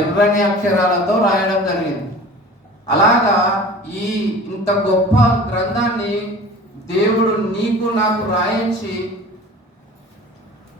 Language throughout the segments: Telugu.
ఎర్రని అక్షరాలతో రాయడం జరిగింది. అలాగా ఈ ఇంత గొప్ప గ్రంథాన్ని దేవుడు నీకు నాకు రాయించి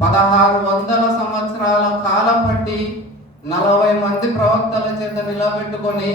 1600 సంవత్సరాల కాలం పట్టి 40 మంది ప్రవక్తల చేత నిలబెట్టుకొని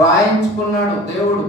రాయించుకున్నాడు. దేవుడు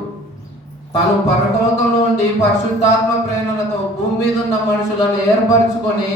తను పరలోకంలో ఉండి పరిశుద్ధాత్మ ప్రేరణలతో భూమి మీద ఉన్న మనుషులను ఏర్పరచుకొని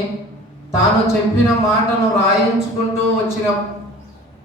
తాను చెప్పిన మాటను రాయించుకుంటూ వచ్చిన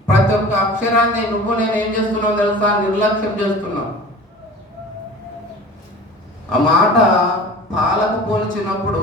ప్రతి ఒక్క అక్షరాన్ని నేను ఏం చేస్తున్నావు తెలుసా? నిర్లక్ష్యం చేస్తున్నావు. ఆ మాట పాలకు పోల్చినప్పుడు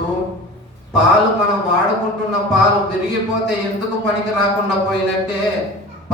పాలు మనం వాడుకుంటున్న పాలు విరిగిపోతే ఎందుకు పనికి రాకుండా పోయినట్టే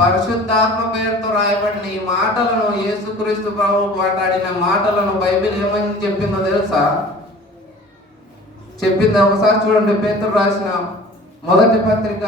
పరిశుద్ధాత్మ పేరుతో రాయబడిన ఈ మాటలను యేసుక్రీస్తు ప్రభువు మాట్లాడిన మాటలను బైబిల్ ఏమని చెప్పిందో తెలుసా? చెప్పింది ఒకసారి చూడండి. పేతురు రాసిన మొదటి పత్రిక.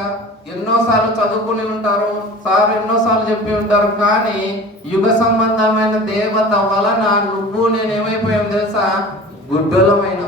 ఎన్నోసార్లు చదువుకుని ఉంటారు, సార్ ఎన్నోసార్లు చెప్పి ఉంటారు, కానీ యుగ సంబంధమైన దేవత వలన నువ్వు నేను ఏమైపోయాం తెలుసా? గుడ్డోలమైన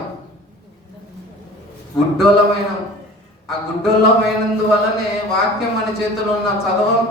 ఆ గుడ్డోలమైనందువల్లనే వాక్యం మన చేతిలో ఉన్న చదవం,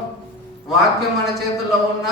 వాక్యం మన చేతుల్లో ఉన్న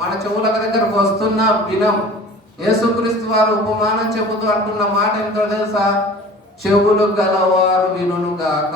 మన చెవుల దగ్గరకు వస్తున్న వినం. యేసుక్రీస్తు వారు ఉపమానం చెబుతూ అంటున్న మాట ఏంటో తెలుసా? చెవులు గలవారు వినును గాక.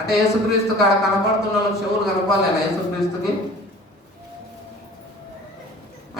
అంటే యేసుక్రీస్తు కాడ కనపడుతున్న వాళ్ళకి చెవులు కనపాలేనా యేసుక్రీస్తుకి?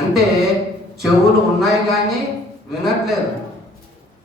అంటే చెవులు ఉన్నాయి కానీ వినట్లేదు.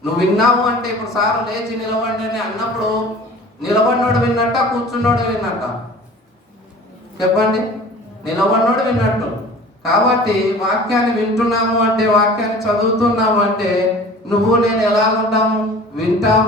నువ్వు విన్నావు అంటే ఇప్పుడు సారు లేచి నిలబడి అని అన్నప్పుడు నిలబడినోడు విన్నట్ట, కూర్చున్నోడు విన్నట్ట? చెప్పండి. నిలబడినోడు విన్నట్టు. కాబట్టి వాక్యాన్ని వింటున్నాము అంటే, వాక్యాన్ని చదువుతున్నాము అంటే నువ్వు నేను ఎలా ఉంటాము? వింటాం.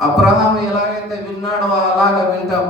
అబ్రహాము ఎలాగైతే విన్నాడో అలాగా వింటాం.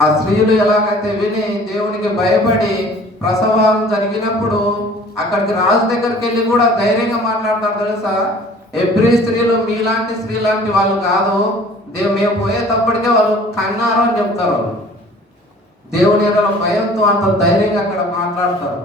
ఆ స్త్రీలు ఎలాగైతే విని దేవునికి భయపడి ప్రసవం జరిగినప్పుడు అక్కడికి రాజు దగ్గరికి వెళ్ళి కూడా ధైర్యంగా మాట్లాడతారు తెలుసా? ఎబ్రీ స్త్రీలు మీలాంటి స్త్రీ లాంటి వాళ్ళు కాదు, మేము పోయేటప్పటికే వాళ్ళు కన్నారు అని చెప్తారు. దేవుని భయంతో అంత ధైర్యంగా అక్కడ మాట్లాడతారు.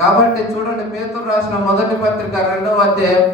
కాబట్టి చూడండి, పేతురు రాసిన మొదటి పత్రిక 2వ అధ్యాయం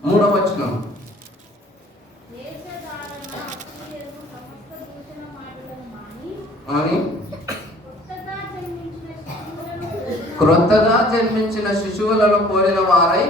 3వ వచనం. క్రొత్తగా జన్మించిన శిశువులను కోరిన వారై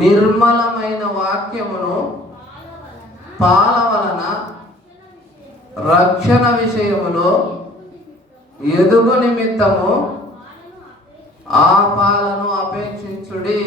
నిర్మలమైన వాక్యమును పాల వలన రక్షణ విషయములో ఎదుగు నిమిత్తము ఆ పాలను అపేక్షించుడి.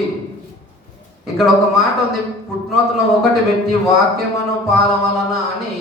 ఇక్కడ ఒక మాట ఉంది, పుట్నోతులో ఒకటి పెట్టి వాక్యమును పాల వలన అని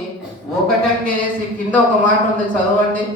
ఒకటంటే వేసి కింద ఒక మాట ఉంది, చదవండి.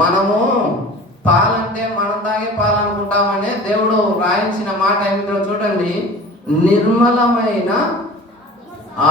మనము పాలంటే మనం తాగే పాలు అనుకుంటామని దేవుడు రాయించిన మాట ఏమిటో చూడండి. నిర్మలమైన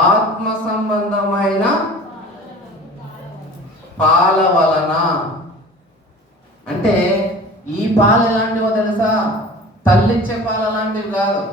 ఆత్మ సంబంధమైన పాల వలన. అంటే ఈ పాలు ఎలాంటివో తెలుసా? తల్లిచ్చే పాలు అలాంటివి కాదు.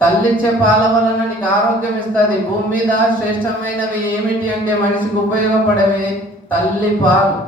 తల్లిచ్చే పాల వలన నీకు ఆరోగ్యం ఇస్తుంది. భూమి మీద శ్రేష్టమైనవి ఏమిటి అంటే మనిషికి ఉపయోగపడేవి తల్లి పాలు.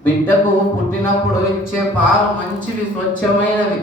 బిడ్డకు పుట్టినప్పుడు ఇచ్చే పాలు మంచివి, స్వచ్ఛమైనవి.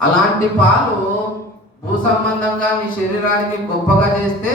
అలాంటి పాలు భూ సంబంధంగా నీ శరీరానికి గొప్పగా చేస్తే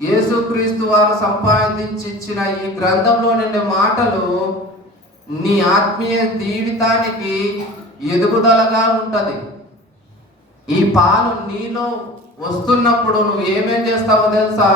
యేసుక్రీస్తు వారు సంపాదించి ఇచ్చిన ఈ గ్రంథంలో నిండే మాటలు నీ ఆత్మీయ జీవితానికి ఎదుగుదలగా ఉంటది. ఈ పాలు నీలో వస్తున్నప్పుడు నువ్వు ఏమేం చేస్తావో తెలుసా?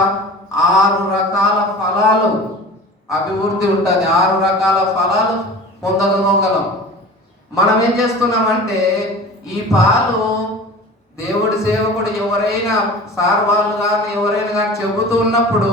6 రకాల ఫలాలు అభివృద్ధి ఉంటుంది. 6 రకాల ఫలాలు పొందగలం. మనం ఏం చేస్తున్నామంటే ఈ పాలు దేవుడి సేవకుడు ఎవరైనా సార్ వాళ్ళు కానీ ఎవరైనా కానీ చెబుతూ ఉన్నప్పుడు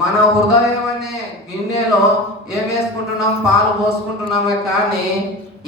మన హృదయం అనే గిన్నెలో ఏం వేసుకుంటున్నాం? పాలు పోసుకుంటున్నామే. కానీ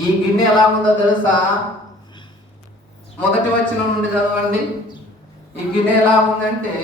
ఈ గిన్నె ఎలా ఉందో తెలుసా? మొదటి వచనం నుండి చదవండి. ఈ గిన్నె ఎలా ఉందంటే,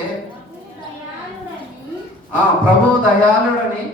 ప్రభువు దయాళుడని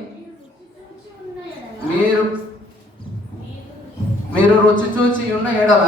మీరు రుచి చూచి ఉన్న ఎడల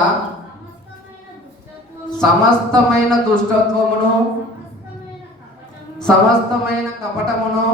సమస్తమైన దుష్టత్వమును, సమస్తమైన కపటమును,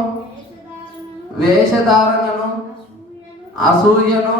వేషధారణను, అసూయను,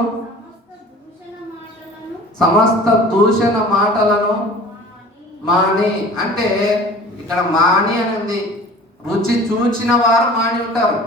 సమస్త దూషణ మాటలను మాని. అంటే ఇక్కడ మాని అని ఉంది. రుచి చూచిన వారు మాని ఉంటారు.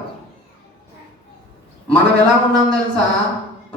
మనం ఎలా ఉన్నాం తెలుసా?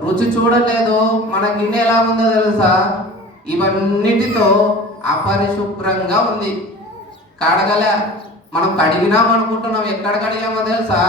రుచి చూడలేదు, మన గిన్నె ఎలా ఉందో తెలుసా? ఇవన్నిటితో అపరిశుభ్రంగా ఉంది. కడగలే. మనం కడిగినాం అనుకుంటున్నాం. ఎక్కడ కడిగామో తెలుసా?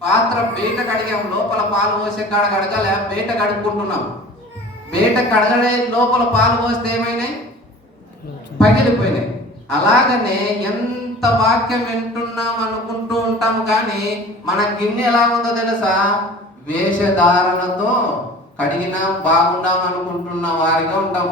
పాత్ర బయట కడిగాం, లోపల పాలు పోసే కాడ కడగలే, బయట కడుక్కుంటున్నాం. బయట కడగలే, లోపల పాలు పోస్తే ఏమైనాయి? పగిలిపోయినాయి. అలాగనే ఎంత వాక్యం వింటున్నాం అనుకుంటూ ఉంటాం, కానీ మన గిన్నె ఎలా ఉందో తెలుసా? వేషధారణతో కడిగినా బాగుండాం అనుకుంటున్న వారిగా ఉంటాం.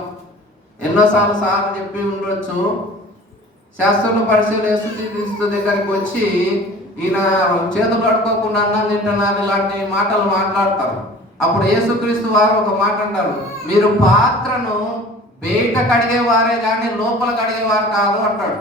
ఎన్నోసార్లు సార్లు చెప్పి ఉండొచ్చు. శాస్త్రులు పరిశీలిస్తూ దగ్గరికి వచ్చి ఈయన చేతులు కడుక్కోకుండా అన్నం తింటున్నారు, ఇలాంటి మాటలు మాట్లాడతారు. అప్పుడు యేసుక్రీస్తు వారు ఒక మాట అంటారు, మీరు పాత్రను బయట కడిగేవారే కానీ లోపల కడిగేవారు కాదు అంటాడు.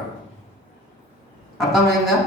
అర్థమైందా?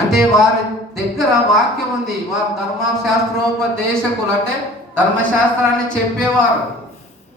అంటే వారి దగ్గర వాక్యం ఉంది. వారు ధర్మశాస్త్రోపదేశకులు, అంటే ధర్మశాస్త్రాన్ని చెప్పేవారు.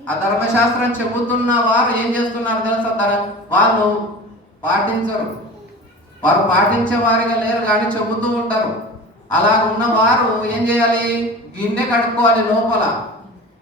ఆ ధర్మశాస్త్రం చెబుతున్న వారు ఏం చేస్తున్నారు తెలుసా? వాళ్ళు పాటించరు. వారు పాటించే వారిగా లేరు, కానీ చెబుతూ ఉంటారు. అలా ఉన్నవారు ఏం చేయాలి? గిన్నె కడుక్కోవాలి లోపల.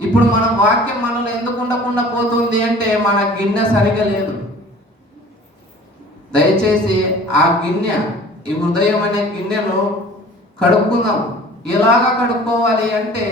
ఇప్పుడు మన వాక్యం మనలో ఎందుకు ఉండకుండా పోతుంది అంటే మన గిన్నె సరిగా లేదు. దయచేసి ఆ గిన్నె, ఈ హృదయం అనే గిన్నెను కడుక్కుందాం. ఎలాగా కడుక్కోవాలి అంటే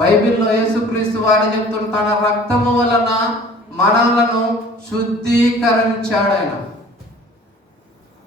బైబిల్లో యేసుక్రీస్తు వారు చెప్తున్న తన రక్తము వలన మనలను శుద్ధీకరించాడు.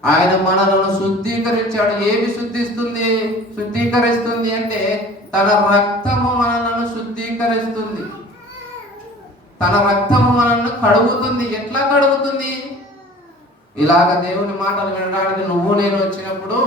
ఆయన మనలను శుద్ధీకరించాడు. ఏమి శుద్ధీకరిస్తుంది అంటే తన రక్తము మనలను శుద్ధీకరిస్తుంది. తన రక్తము మనల్ని కడుగుతుంది. ఎట్లా కడుగుతుంది? ఇలాగ దేవుని మాటలు వినడానికి నువ్వు నేను వచ్చినప్పుడు,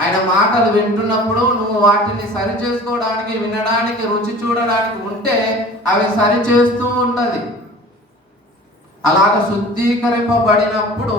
ఆయన మాటలు వింటున్నప్పుడు నువ్వు వాటిని సరి చేసుకోవడానికి, వినడానికి, రుచి చూడడానికి ఉంటే అవి సరి చేస్తూ ఉంటది. అలాగ శుద్ధీకరింపబడినప్పుడు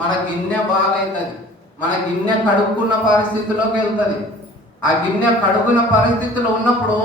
మన గిన్నె బాగైతుంది. మన గిన్నె కడుక్కున్న పరిస్థితిలోకి వెళ్తుంది. ఆ గిన్నె కడుక్కున్న పరిస్థితిలో ఉన్నప్పుడు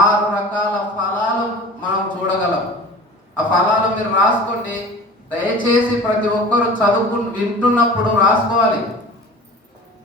6 రకాల ఫలాలు మనం చూడగలం. ఆ ఫలాలు మీరు రాసుకోండి. దయచేసి ప్రతి ఒక్కరు వింటున్నప్పుడు రాసుకోవాలి.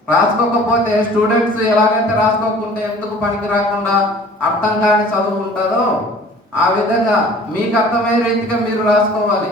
రాసుకోకపోతే స్టూడెంట్స్ ఎలాగైతే రాసుకోకుంటే ఎందుకు పనికి రాకుండా అర్థం కాని చదువు ఉంటుందో ఆ విధంగా మీకు అర్థమయ్యే రీతిగా మీరు రాసుకోవాలి.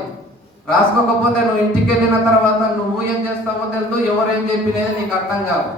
రాసుకోకపోతే నువ్వు ఇంటికి వెళ్ళిన తర్వాత నువ్వు ఏం చేస్తావో తెలుసు, ఎవరేం చెప్పినది నీకు అర్థం కాదు.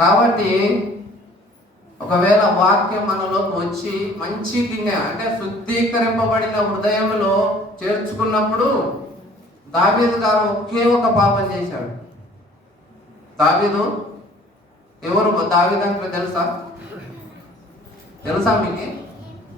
కాబట్టి ఒకవేళ వాక్యం మనలోకి వచ్చి మంచి గిన్నె, అంటే శుద్ధీకరింపబడిన హృదయంలో చేర్చుకున్నప్పుడు, దావీదు గారు ఒకే ఒక పాపం చేశాడు. దావీదు ఎవరు? దావీదు అంటే తెలుసా మీకు?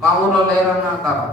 మా ఊర్లో లేరని అంటారా?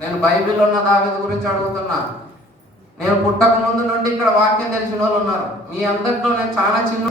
నేను బైబిల్లో ఉన్న దావీదు గురించి అడుగుతున్నా. నేను పుట్టక ముందు నుండి ఇక్కడ వాక్యం తెలిసిన వాళ్ళు ఉన్నారు. మీ అందరిలో నేను చాలా చిన్న